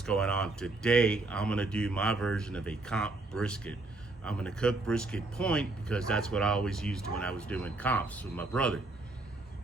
What's going on? Today I'm going to do my version of a comp brisket. I'm going to cook brisket point because that's what I always used when I was doing comps with my brother.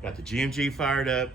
Got the GMG fired up,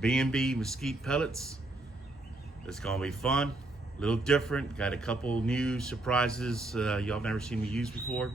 B&B mesquite pellets. It's going to be fun, a little different. Got a couple new surprises y'all never seen me use before.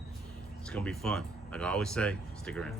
It's going to be fun. Like I always say, stick around.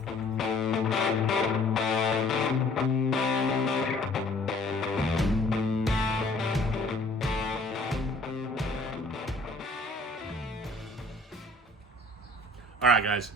All right, guys,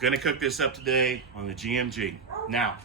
gonna cook this up today on the GMG. Now,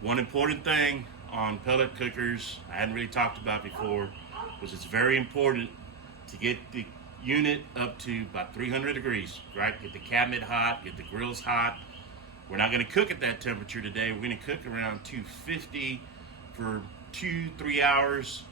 one important thing on pellet cookers I hadn't really talked about before was it's very important to get the unit up to about 300 degrees, right? Get the cabinet hot, get the grills hot. We're not gonna cook at that temperature today. We're gonna cook around 250 for 2-3 hours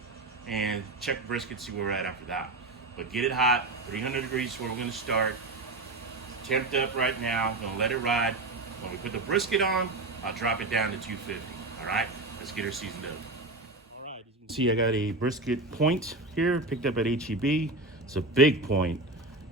and check the brisket, see where we're at after that. But get it hot, 300 degrees is where we're gonna start. Temped up right now, gonna let it ride. When we put the brisket on, I'll drop it down to 250. All right, let's get her seasoned up. All right, as you can see, I got a brisket point here, picked up at HEB. It's a big point,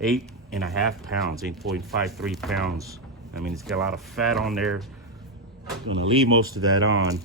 8.5 pounds, 8.53 pounds. I mean, it's got a lot of fat on there. I'm gonna leave most of that on.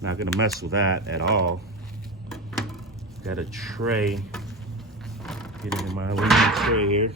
Not gonna mess with that at all. Got a tray, get it in my aluminum tray here.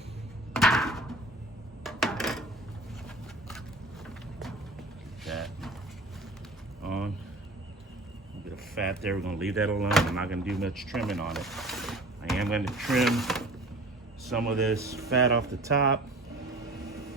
That on, a bit of fat there. We're gonna leave that alone. I'm not gonna do much trimming on it. I am gonna trim some of this fat off the top,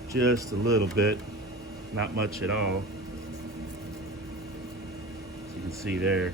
just a little bit, not much at all. As you can see there,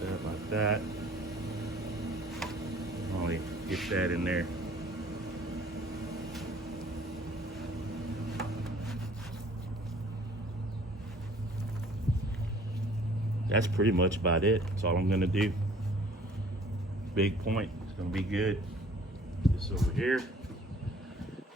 that like that. Only get that in there. That's pretty much about it. That's all I'm gonna do. Big point, it's gonna be good. This over here.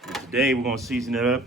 And today we're gonna season it up.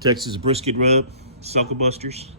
Texas brisket rub, sucker busters,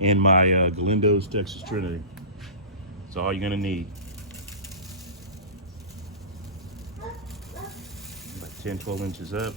and my Galindo's Texas Trinity. That's all you're gonna need. About 10-12 inches up.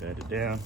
Pat it down.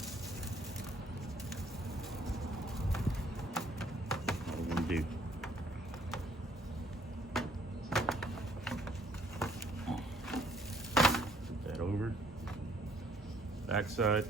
Do. Put that over. Backside.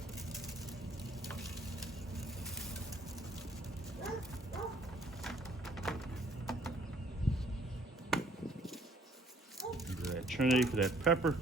Do that Trinity for that pepper,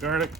garlic.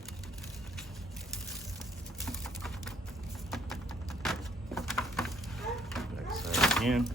Backside again.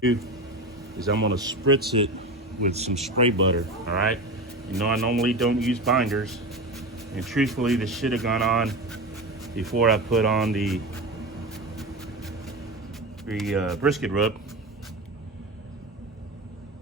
Is I'm gonna spritz it with some spray butter. All right, you know I normally don't use binders, and truthfully this should have gone on before I put on the brisket rub,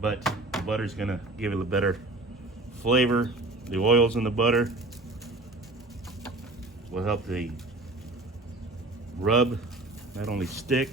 but the butter's gonna give it a better flavor. The oils in the butter will help the rub not only stick,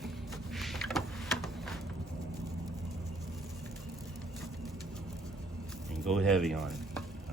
go heavy on it.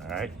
All right.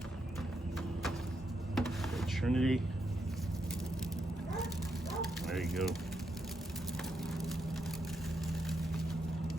The Trinity. There you go.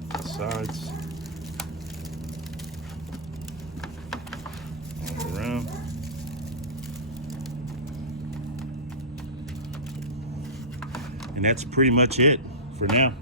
The sides. All around. And that's pretty much it for now.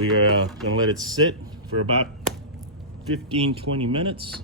We are gonna let it sit for about 15-20 minutes.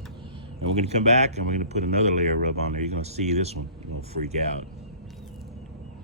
And we're gonna come back and we're gonna put another layer of rub on there. You're gonna see this one, you're gonna freak out.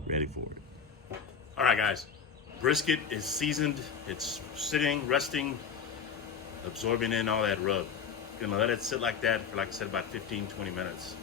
Ready for it. All right, guys, brisket is seasoned. It's sitting, resting, absorbing in all that rub. Gonna let it sit like that for, like I said, about 15-20 minutes.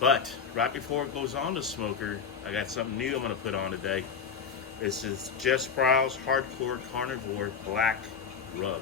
But right before it goes on the smoker, I got something new I'm gonna put on today. This is Jess Sproul's Hardcore Carnivore Black Rub.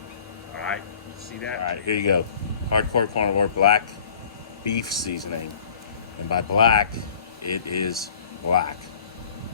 All right, you see that? All right, here you go. Hardcore Carnivore Black Beef Seasoning. And by black, it is black.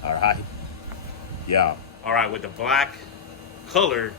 All right. Yeah. All right, with the black color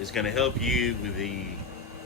is going to help you with the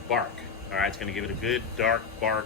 bark. All right, it's going to give it a good dark bark,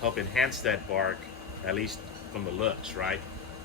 help enhance that bark, at least from the looks, right?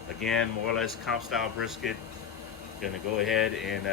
Again, more or less comp style brisket. Going to go ahead and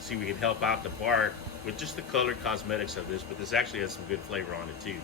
see if we can help out the bark with just the color cosmetics of this, but this actually has some good flavor on it too.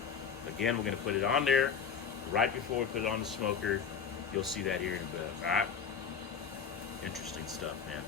Again, we're going to put it on there right before we put it on the smoker. You'll see that here in a bit, all right? Interesting stuff, man.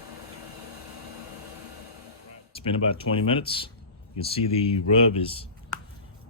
It's been about 20 minutes. You can see the rub is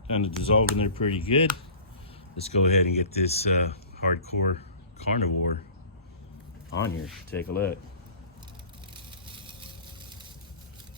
kind of dissolved in there pretty good. Let's go ahead and get this hardcore carnivore on here. Take a look.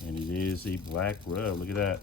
And it is a black rub. Look at that.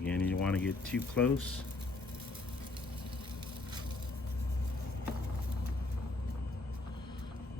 Again, you don't want to get too close.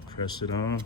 Press it on.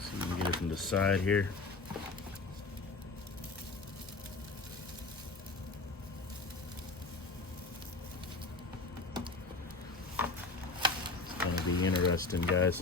See if we can get it from the side here. It's gonna be interesting, guys.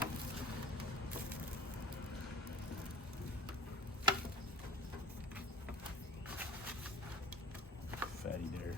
Fatty there.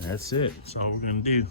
That's it. That's all we're gonna do.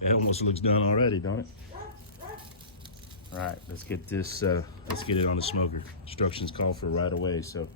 It almost looks done already, don't it? All right, let's get this. Let's get it on the smoker. Instructions call for right away, so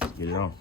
let's get it on.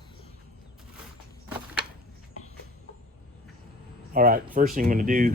All right, first thing I'm gonna do,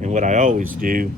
and what I always do,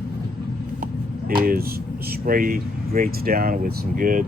is spray grates down with some good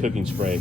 cooking spray.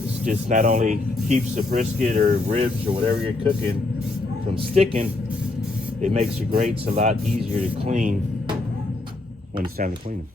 This just not only keeps the brisket or ribs or whatever you're cooking from sticking, it makes the grates a lot easier to clean when it's time to clean them.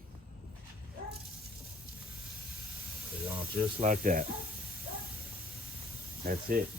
Put it on just like that. That's it.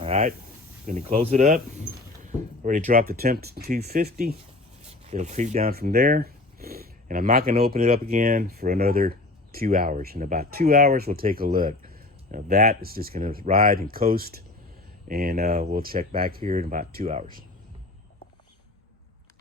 All right, gonna close it up. Already dropped the temp to 250. It'll creep down from there. And I'm not gonna open it up again for another 2 hours. In about 2 hours, we'll take a look. Now that is just gonna ride and coast, and we'll check back here in about 2 hours.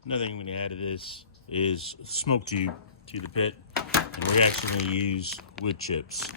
Another thing I'm gonna add to this is smoke tube to the pit, and we're actually gonna use wood chips.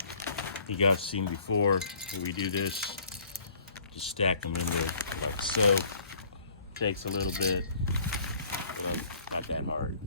You guys have seen before when we do this, just stack them in there like so. Takes a little bit, not that hard.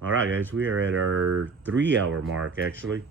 All right, guys, we are at our 3 hour mark, actually.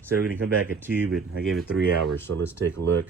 Said we're gonna come back at 2, but I gave it 3 hours. So let's take a look,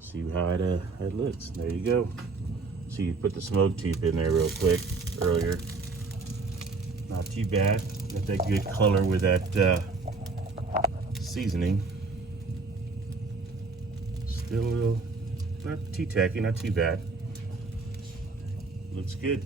see how it looks. There you go. So you put the smoke tube in there real quick earlier. Not too bad. Got that good color with that seasoning. Still a little, not too tacky, not too bad. Looks good.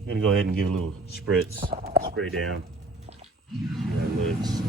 I'm gonna go ahead and give a little spritz, spray down. See how that looks.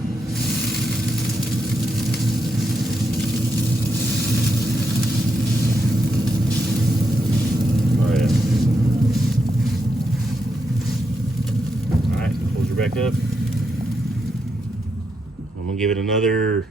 Oh yeah. All right, close her back up. I'm gonna give it another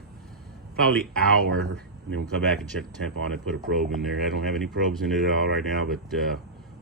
probably hour, and then we'll come back and check the temp on it, put a probe in there. I don't have any probes in it at all right now, but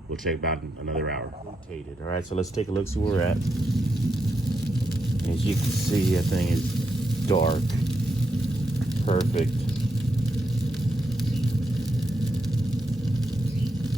we'll check about another hour. Rotated. All right, so let's take a look, see where we're at. As you can see, that thing is dark. Perfect.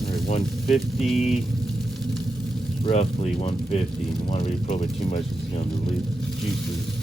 All right, 150, roughly 150. You don't want to really probe it too much, it's going to dilute juices.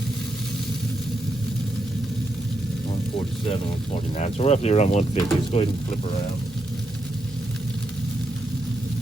147, 149. So roughly around 150. Let's go ahead and flip around.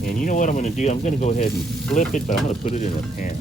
And you know what I'm going to do? I'm going to go ahead and flip it, but I'm going to put it in a pan.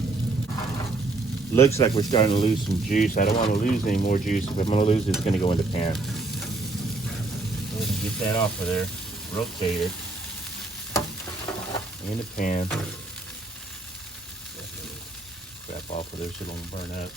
Looks like we're starting to lose some juice. I don't want to lose any more juice. If I'm going to lose it, it's going to go in the pan. Go ahead and get that off of there. Rotate it in the pan. Crap off of there so it won't burn up.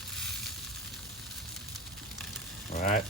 All right.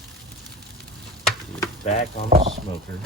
back on the smoker.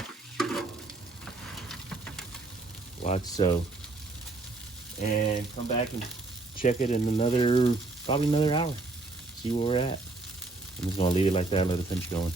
Like so. And come back and check it in probably another hour. See where we're at. I'm just gonna leave it like that, let it finish going.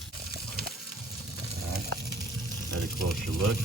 All right, another closer look.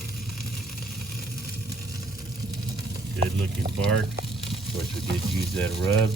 Good looking bark. Of course, we did use that rub.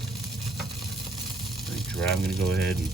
Pretty dry. I'm gonna go ahead and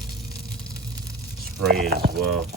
spray it as well.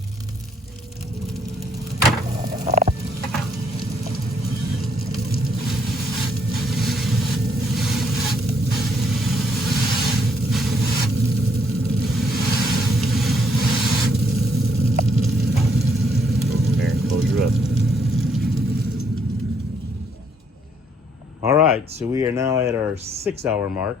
All right, so we are now at our 6-hour mark.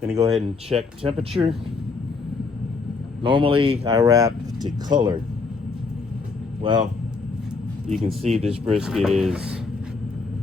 Gonna go ahead and check temperature. Normally I wrap to color. Well, you can see this brisket is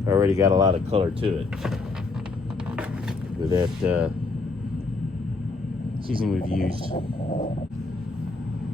already got a lot of color to it with that seasoning we've used. All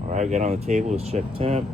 right, got on the table. Let's check temp.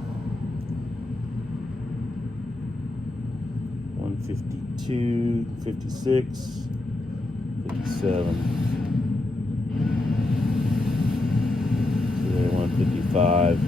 152, 56, 57. 155,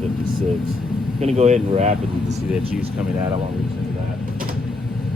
56. I'm gonna go ahead and wrap it. You can see that juice coming out. I won't lose any of that.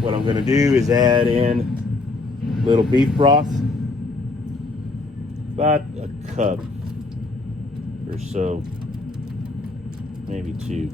What I'm gonna do is add in a little beef broth, about a cup or so, maybe 2.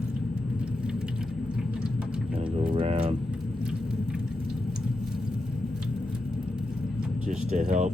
Gonna go around just to help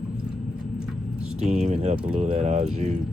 steam and help a little of that au jus.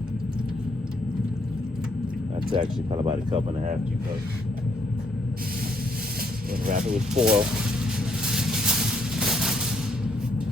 That's actually probably about a cup and a half, 2 cups. And wrap it with foil.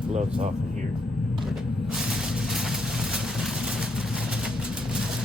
Gloves off in here.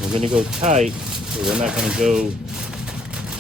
We're gonna go tight, so we're not gonna go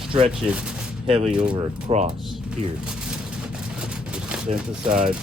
stretch it heavy over across here. Just center the sides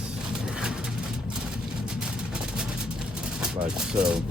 like so.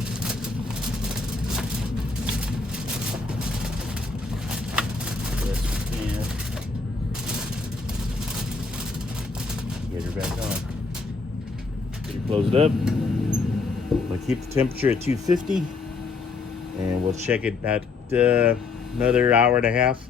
Yes, we can. Get her back on. Close it up. I'm gonna keep the temperature at 250, and we'll check it about another hour and a half.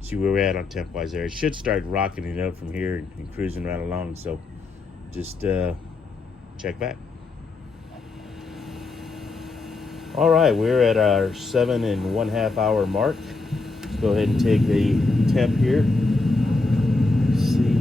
See where we're at on temp wise there. It should start rocking it up from here and cruising right along. So just check back. All right, we're at our 7.5 hour mark. Let's go ahead and take the temp here. See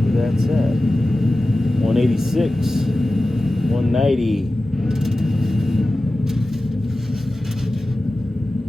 where that's at. 186, 190,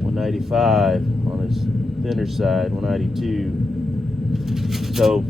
195 on his thinner side, 192. So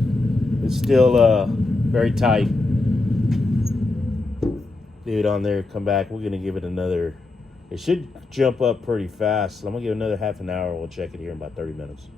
it's still very tight. Leave it on there, come back. We're gonna give it another, it should jump up pretty fast. So I'm gonna give it another half an hour. We'll check it here in about 30 minutes.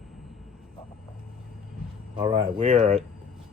All right, we're at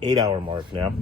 8-hour mark now.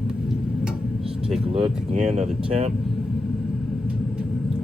Let's take a look again, another temp.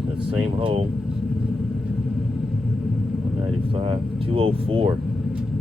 That same hole. 195, 204.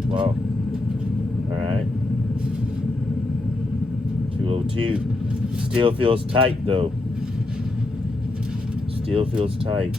Wow. All right. 202. Still feels tight though. Still feels tight.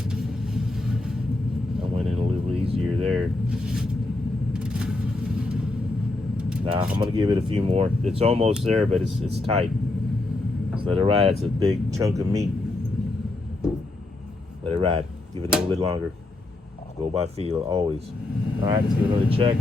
I went in a little easier there. Nah, I'm gonna give it a few more. It's almost there, but it's tight. So let it ride. It's a big chunk of meat. Let it ride. Give it a little bit longer. Go by feel always. All right, let's give another check.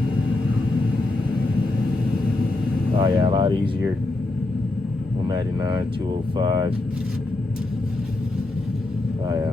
Oh yeah, a lot easier. 199, 205. Oh yeah,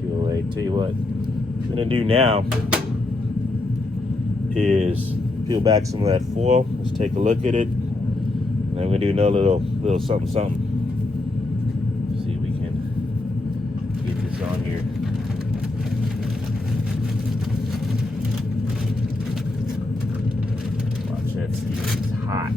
208. Tell you what, I'm gonna do now is peel back some of that foil. Let's take a look at it, and then we're gonna do another little something. See if we can get this on here. Watch that steam. It's hot.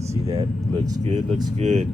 See that? Looks good. Looks good.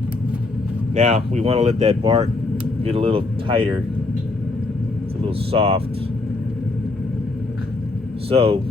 Now we want to let that bark get a little tighter. It's a little soft. So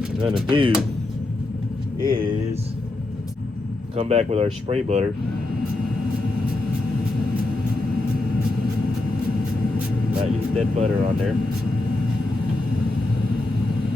what we're gonna do is come back with our spray butter. Not use that butter on there.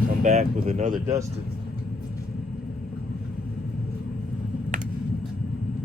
Come back with another dusting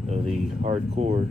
of the hardcore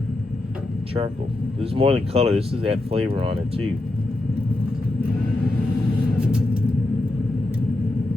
charcoal. This is more than color, this is that flavor on it too.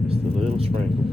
Just a little sprinkle.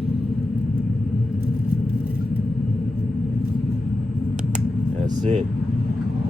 That's it.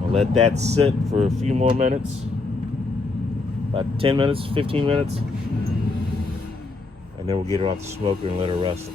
I'll let that sit for a few more minutes. About 10 minutes, 15 minutes. And then we'll get her off the smoker and let her rust.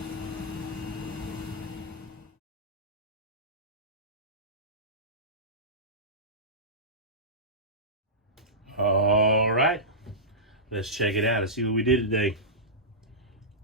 All right. Let's check it out. Let's see what we did today.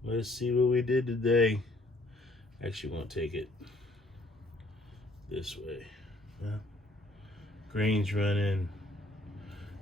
Let's see what we did today. Actually, I won't take it this way. Yeah. Grains running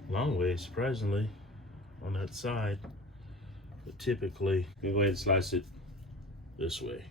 a long way, surprisingly, on that side. But typically, we go ahead and slice it this way.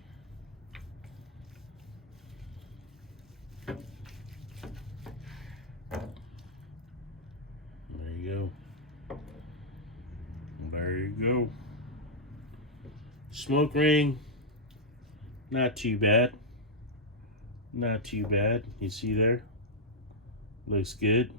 There you go. There you go. Smoke ring, not too bad. Not too bad. You see there? Looks good.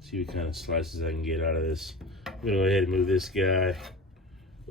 See what kind of slices I can get out of this. I'm gonna go ahead and move this guy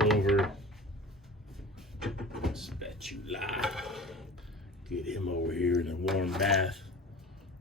over. Spatula. Get him over here in a warm bath.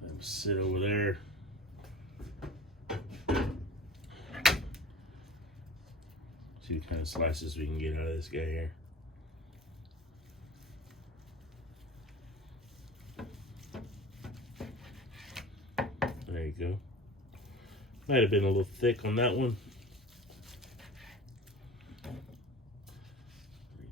Let him sit over there. See what kind of slices we can get out of this guy here. There you go. Might have been a little thick on that one. There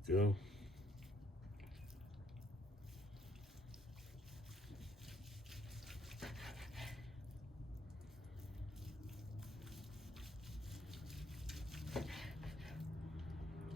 you go.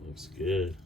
Looks good.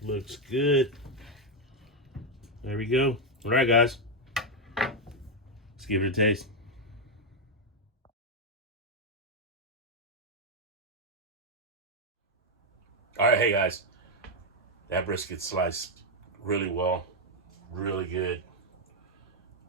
Looks good. There we go. All right, guys. Let's give it a taste. All right, hey guys. That brisket sliced really well. Really good.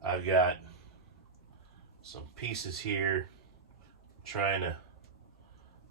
I've got some pieces here trying to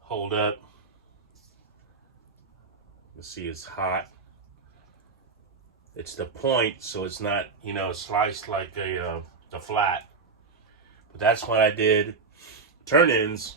hold up. You see it's hot. It's the point, so it's not, you know, sliced like the flat. But that's what I did turn-ins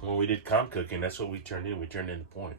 when we did comp cooking. That's what we turned in. We turned in the point.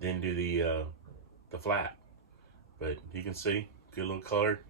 Then do the flat. But you can see, good little color.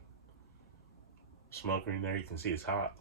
Smoke ring there. You can see it's hot.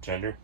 Tender.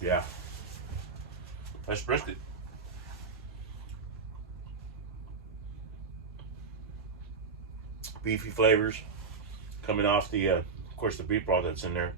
Yeah. That's brisket. Beefy flavors coming off the, of course, the beef broth that's in there.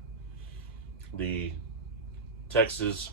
The Texas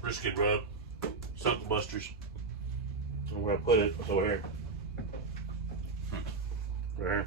brisket rub, Suckle Busters. And where I put it, it's over here. Right here.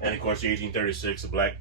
And of course, the 1836, the black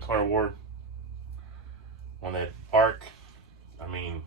carnivore on that bark. I mean,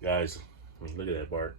guys, I mean, look at that bark.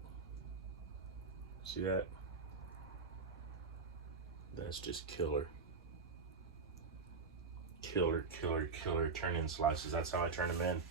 See that? That's just killer. Killer, killer, killer turn-in slices. That's how I turn them in.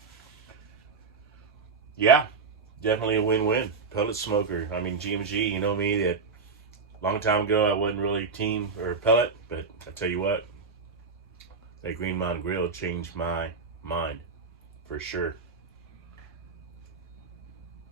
Yeah, definitely a win-win. Pellet smoker. I mean, GMG, you know me, that long time ago I wasn't really team or pellet, but I tell you what, that Green Mountain Grill changed my mind for sure.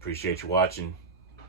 Appreciate you watching.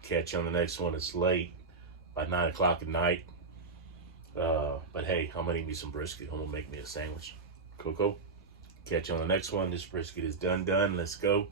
Catch you on the next one. It's late, by 9 o'clock at night. But hey, I'm gonna eat me some brisket. I'm gonna make me a sandwich. Cool. Catch you on the next one. This brisket is done. Let's go.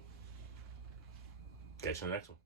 Catch you on the next one.